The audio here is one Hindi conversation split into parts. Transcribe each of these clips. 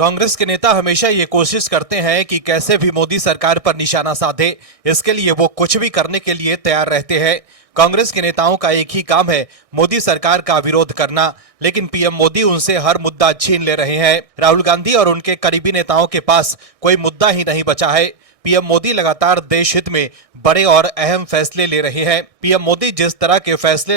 कांग्रेस के नेता हमेशा ये कोशिश करते हैं कि कैसे भी मोदी सरकार पर निशाना साधे। इसके लिए वो कुछ भी करने के लिए तैयार रहते हैं। कांग्रेस के नेताओं का एक ही काम है, मोदी सरकार का विरोध करना। लेकिन पीएम मोदी उनसे हर मुद्दा छीन ले रहे हैं। राहुल गांधी और उनके करीबी नेताओं के पास कोई मुद्दा ही नहीं बचा है। पीएम मोदी लगातार देश हित में बड़े और अहम फैसले ले रहे हैं। पीएम मोदी जिस तरह के फैसले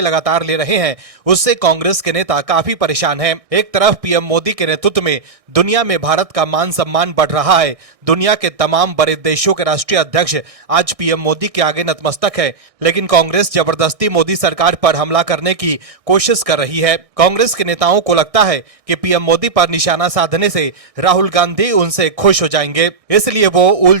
लगातार ले रहे हैं, उससे कांग्रेस के नेता काफी परेशान हैं। एक तरफ पीएम मोदी के नेतृत्व में दुनिया में भारत का मान सम्मान बढ़ रहा है। दुनिया के तमाम बड़े देशों के राष्ट्रीय अध्यक्ष आज पीएम मोदी के आगे नतमस्तक है। लेकिन कांग्रेस जबरदस्ती मोदी सरकार पर हमला करने की कोशिश कर रही है। कांग्रेस के नेताओं को लगता है कि पीएम मोदी पर निशाना साधने से राहुल गांधी उनसे खुश हो जाएंगे, इसलिए वो उल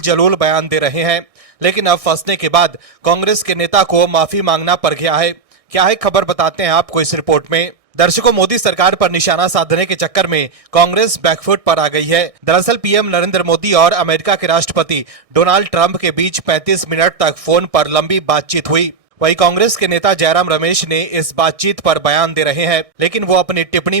जलूल बयान दे रहे हैं। लेकिन अब फंसने के बाद कांग्रेस के नेता को माफी मांगना पड़ गया है। क्या है खबर, बताते हैं आपको इस रिपोर्ट में। दर्शकों, मोदी सरकार पर निशाना साधने के चक्कर में कांग्रेस बैकफुट पर आ गई है। दरअसल पीएम नरेंद्र मोदी और अमेरिका के राष्ट्रपति डोनाल्ड ट्रंप के बीच 35 मिनट तक फोन पर लंबी बातचीत हुई। वहीं कांग्रेस के नेता जयराम रमेश ने इस बातचीत पर बयान दे रहे हैं, लेकिन वो अपनी टिप्पणी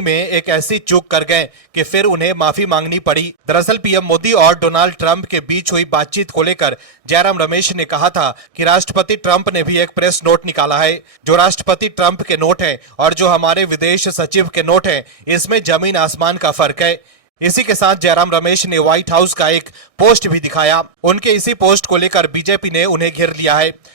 में एक ऐसी चूक कर गए कि फिर उन्हें माफी मांगनी पड़ी। दरअसल पीएम मोदी और डोनाल्ड ट्रंप के बीच हुई बातचीत को लेकर जयराम रमेश ने कहा था कि राष्ट्रपति ट्रंप ने भी एक प्रेस नोट निकाला है। जो राष्ट्रपति ट्रंप के नोट है और जो हमारे विदेश सचिव के नोट है, इसमें जमीन आसमान का फर्क है। इसी के साथ जयराम रमेश ने व्हाइट हाउस का एक पोस्ट भी दिखाया। उनके इसी पोस्ट को लेकर बीजेपी ने उन्हें घेर लिया है।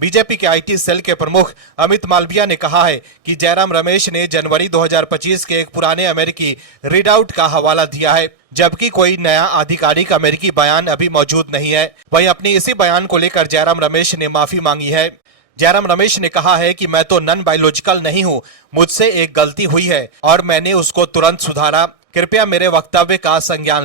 बीजेपी के आईटी सेल के प्रमुख अमित मालविया ने कहा है कि जयराम रमेश ने जनवरी 2025 के एक पुराने अमेरिकी रीडआउट का हवाला दिया है, जबकि कोई नया आधिकारिक अमेरिकी बयान अभी मौजूद नहीं है। वहीं अपनी इसी बयान को लेकर जयराम रमेश ने माफी मांगी है। जयराम रमेश ने कहा है कि मैं तो नॉन बायोलॉजिकल नहीं हूं, मुझसे एक गलती हुई है और मैंने उसको तुरंत सुधारा। कृपया मेरे वक्तव्य का संज्ञान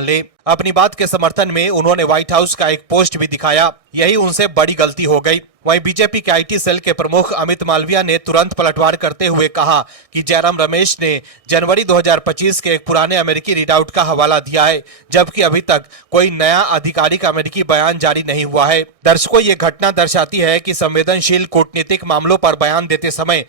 ले। अपनी बात के समर्थन में उन्होंने व्हाइट हाउस का एक पोस्ट भी दिखाया। यही उनसे बड़ी गलती हो गई। वहीं बीजेपी के आईटी सेल के प्रमुख अमित मालविया ने तुरंत पलटवार करते हुए कहा कि जयराम रमेश ने जनवरी 2025 के एक पुराने अमेरिकी रीडआउट का हवाला दिया है, जबकि अभी तक कोई नया आधिकारिक अमेरिकी बयान जारी नहीं हुआ है। दर्शकों, ये घटना दर्शाती है कि संवेदनशील कूटनीतिक मामलों पर बयान देते समय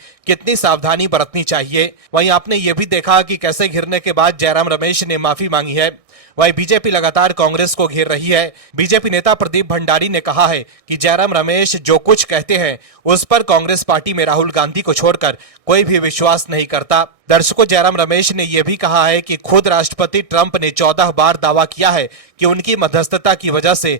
कितनी सावधानी बरतनी चाहिए। वहीं आपने ये भी देखा कि कैसे घिरने के बाद जयराम रमेश ने माफी मांगी है। वहीं बीजेपी लगातार कांग्रेस को घेर रही है। बीजेपी नेता प्रदीप भंडारी ने कहा है कि जयराम रमेश जो कुछ कहते हैं उस पर कांग्रेस पार्टी में राहुल गांधी को छोड़कर कोई भी विश्वास नहीं करता। दर्शकों, जयराम रमेश ने यह भी कहा है कि खुद राष्ट्रपति ट्रंप ने 14 बार दावा किया है कि उनकी मध्यस्थता की वजह से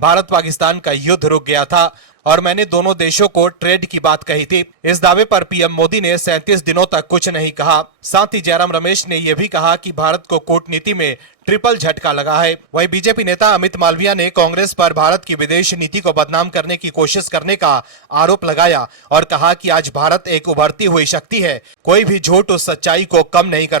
भारत पाकिस्तान का युद्ध रुक गया था और मैंने दोनों देशों को ट्रेड की बात कही थी। इस दावे पर पीएम मोदी ने 37 दिनों तक कुछ नहीं कहा। साथ ही जयराम रमेश ने यह भी कहा कि भारत को कूटनीति में ट्रिपल झटका लगा है। वहीं बीजेपी नेता अमित मालविया ने कांग्रेस पर भारत की विदेश नीति को बदनाम करने की कोशिश करने का आरोप लगाया और कहा कि आज भारत एक उभरती हुई शक्ति है, कोई भी झूठ उस सच्चाई को कम नहीं कर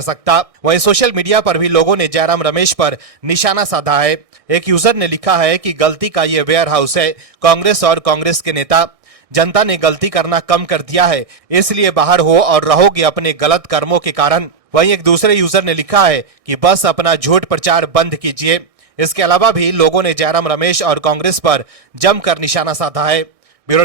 सकता। वहीं सोशल मीडिया पर भी लोगों ने जयराम रमेश पर निशाना साधा है। एक यूजर ने लिखा है कि गलती का ये वेयर हाउस है, कांग्रेस और कांग्रेस के नेता। जनता ने गलती करना कम कर दिया है, इसलिए बाहर हो और रहोगे अपने गलत कर्मों के कारण। वहीं एक दूसरे यूजर ने लिखा है कि बस अपना झूठ प्रचार बंद कीजिए। इसके अलावा भी लोगों ने जयराम रमेश और कांग्रेस पर जमकर निशाना साधा है। Bureau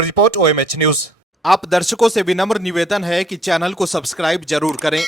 report, OMH news. आप दर्शकों से विनम्र निवेदन है कि चैनल को सब्सक्राइब जरूर करें